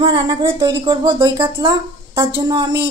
আমার রান্নাঘরে তৈরি করব দই কাতলা। তার জন্য আমি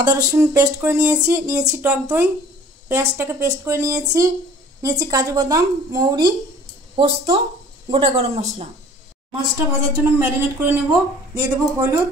আদা রসুন পেস্ট করে নিয়েছি টক দই, পেঁয়াজটাকে পেস্ট করে নিয়েছি কাজু বাদাম, মৌরি, পোস্ত, গোটা গরম মশলা। মাছটা ভাজার জন্য ম্যারিনেট করে নেব। দিয়ে দেবো হলুদ,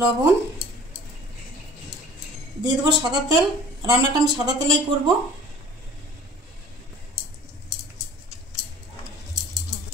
লবণ, দিয়ে দেবো সাদা তেল। রান্নাটা আমি সাদা তেলেই করব।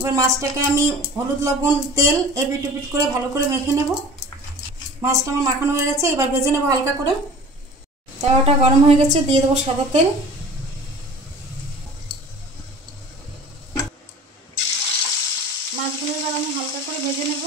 এবার মাছটাকে আমি হলুদ, লবণ, তেল এপিট ওপিট করে ভালো করে মেখে নেব। মাছটা আমার মাখানো হয়ে গেছে, এবার ভেজে নেব হালকা করে। তাওয়াটা গরম হয়ে গেছে, দিয়ে দেবো সাদা তেল। মাছগুলো এবার আমি হালকা করে ভেজে নেব।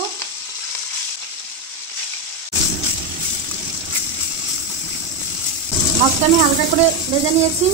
মাছটা আমি হালকা করে ভেজে নিয়েছি,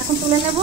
এখন তুলে নেব।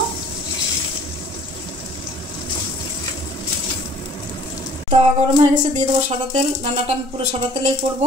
তাওয়া গরম হয়ে গেছে, দিয়ে দেবো সাদা তেল। রান্নাটা আমি পুরো সাদা তেলেই করব।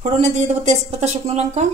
ফোড়নে দিয়ে দেবো তেজপাতা, শুকনো লঙ্কা,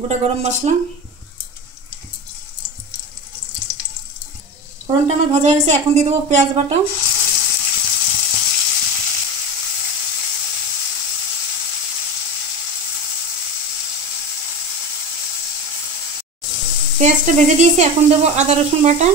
গোটা গরম মশলা। ফোড়নটা আমার ভাজা হয়েছে, এখন দিয়ে দেবো পেঁয়াজ বাটা। পেঁয়াজটা ভেজে দিয়েছি, এখন দেবো আদা রসুন বাটা।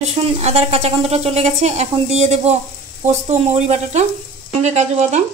রসুন আদার কাঁচা গন্ধটা চলে গেছে, এখন দিয়ে দেবো পোস্ত মৌরি বাটাটা, সঙ্গে কাজু বাদাম।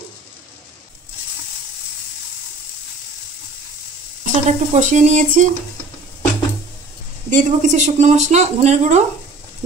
মশলাটা একটু কষিয়ে নিয়েছি, দিয়ে দেবো কিছু শুকনো মশলা, ধনের গুঁড়ো,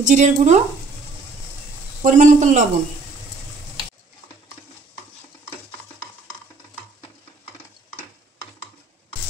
জিরের গুঁড়ো, পরিমাণ মতন লবণ।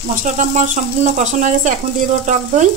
মশলাটা আমার সম্পূর্ণ কষানো হয়ে গেছে, এখন দিয়ে দেবো টক দই।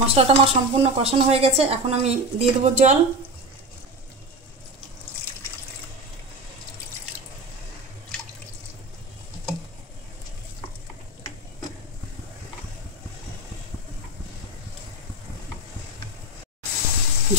মশলাটা আমার সম্পূর্ণ কষানো হয়ে গেছে, এখন আমি দিয়ে দেবো জল।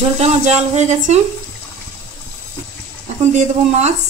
ঝোলটা আমার জাল হয়ে গেছে, এখন দিয়ে দেবো মাছ।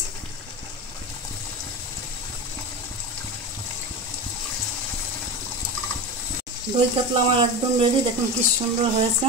দই কাতলা আমার একদম রেডি, দেখুন কি সুন্দর হয়েছে।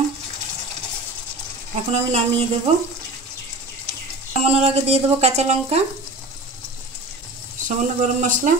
এখন আমি নামিয়ে দেব। নামানোর আগে দিয়ে দেবো কাঁচা লঙ্কা, সামান্য গরম মশলা,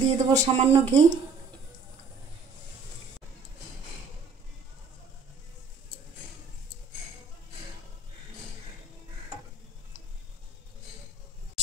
দিয়ে দেবো সামান্য ঘি।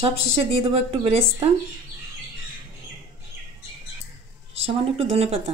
সব শেষে দিয়ে দেবো একটু বেরেস্তা, সামান্য একটু ধনেপাতা।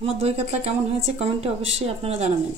আমার দই কাতলা কেমন হয়েছে কমেন্টে অবশ্যই আপনারা জানাবেন।